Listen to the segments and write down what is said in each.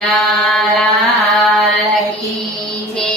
લાલ કી છે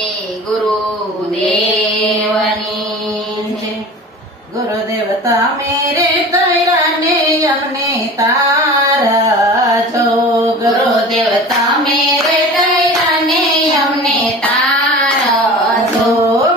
ગુરુદેવની છે। ગુરુદેવ તમે રે તૈરા ને અમને તારા છો। ગુરુદેવ તમે રે તૈરા ને અમને તારા છો।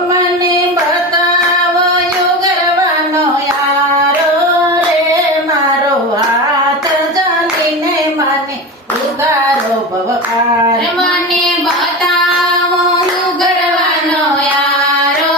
મને બતાવો યુગરવાનો યારો રે મારો હાથ જાલીને મને ઉગારો ભવકાર। મને બતાવો ઉગરવાનો યારો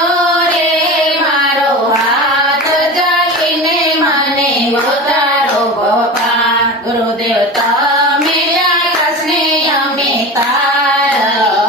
રે મારો હાથ જાલીને મને ઉગારો ભવકાર। ગુરુદેવ તમે આકાશને અમે તારા।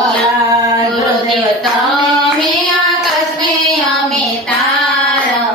ગુરુદેવ તમે આકાશને અમે તારા।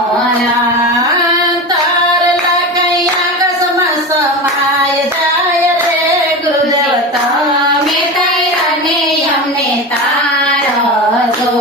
તારલા કઈ આકાશમાં સમાય જાય રે ગુરુદેવ તમે તૈરા ને અમને તારા છો।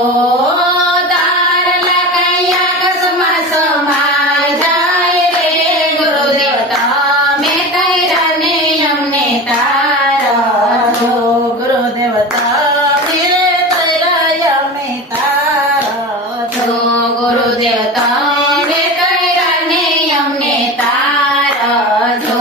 તારલા કઈ આકાશમાં સમાય જાય રે ગુરુદેવ તમે તૈરા ને અમને તારા છો। ગુરુદેવ તમે રે તૈરા અમે તારા છો। ગુરુદેવ તમે તૈરા ને અમને તારા છો।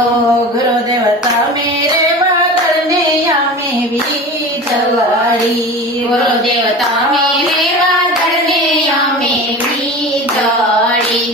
ગુરુદેવ તમે રે વાદળને અમે વીજળી। ગુરુદેવ તમે રે વાદળને અમે વીજળી।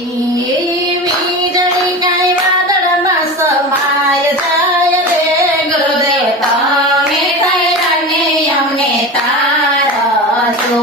વીજળી કઈ વાદળમાં સમાય જાય રે ગુરુદેવ તમે તૈરા ને અમને તારા છો।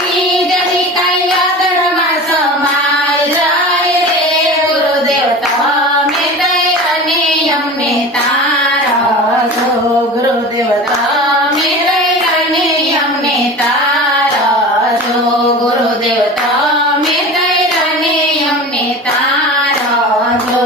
વીજળી કઈ વાદળમાં સમાય જાય રે ગુરુદેવ તમે તૈરા ને અમને તારા છો। ગુરુદેવ તમે તૈરા ને અમને તારા છો। ગુરુદેવ તમે તૈરા ને અમને તારા છો।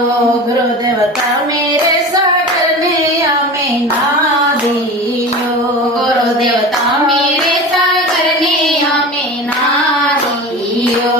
ગુરુદેવ તમે રે સાગરને અમે નાદીઓ। ગુરુદેવ તમે રે સાગરને અમે નાદીઓ।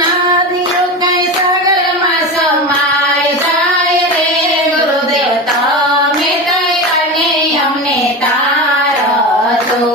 નાદીઓ કઈ સાગરમાં સમાય જાય રે ગુરુદેવ તમે તૈરા ને અમને તારા છો।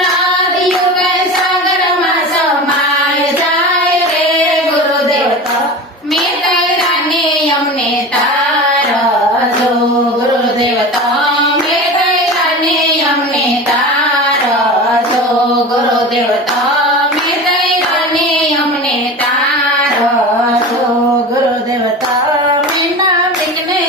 નદીઓ કઈ સાગરમાં સમાય જાય રે ગુરુદેવ તમે તૈરા ને અમને તારા છો। ગુરુદેવ તમે તૈરા ને અમને તારા છો। ગુરુદેવ તમે તૈરા ને અમને તારા છો। ગુરુદેવ તમે નાવિકને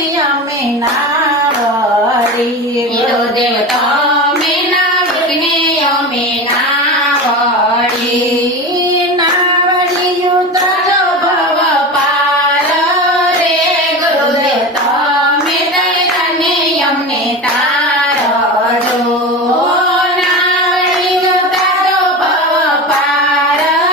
અમે નાવડી। ગુરુદેવ તમે